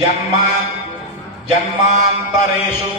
जन्म जन्मांतरेषु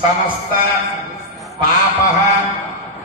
समस्त पापः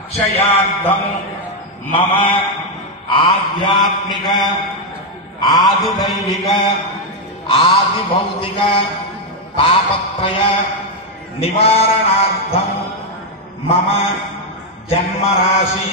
क्षयार्थं मम आध्यात्मिक आदिदैविक आदिभौतिक तापत्रय निवारणार्थं मम जन्मराशि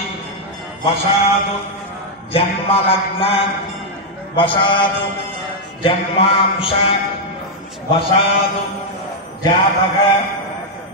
वशादु जन्मलग्न वशादु जन्मांश वशादु जातक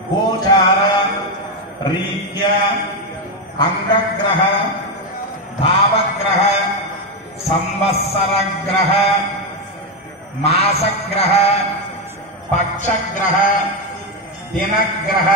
गोचार रीत्या अंगग्रह भावग्रह संवत्सरग्रह मासग्रह पक्षग्रह दिनग्रह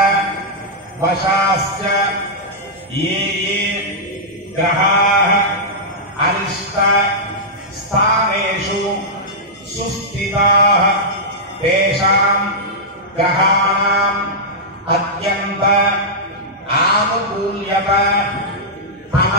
वशाश्च ये ग्रहाः अरिष्ट स्थानेषु सुस्थिताः तेषां ग्रहाणाम् अत्यंत आनुकूल्यत फल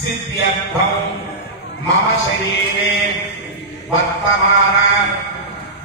सिद्ध्यर्थं मम शरीरे वर्तमान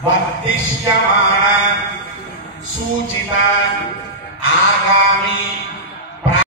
वर्धिष्यमान सूचित आगामी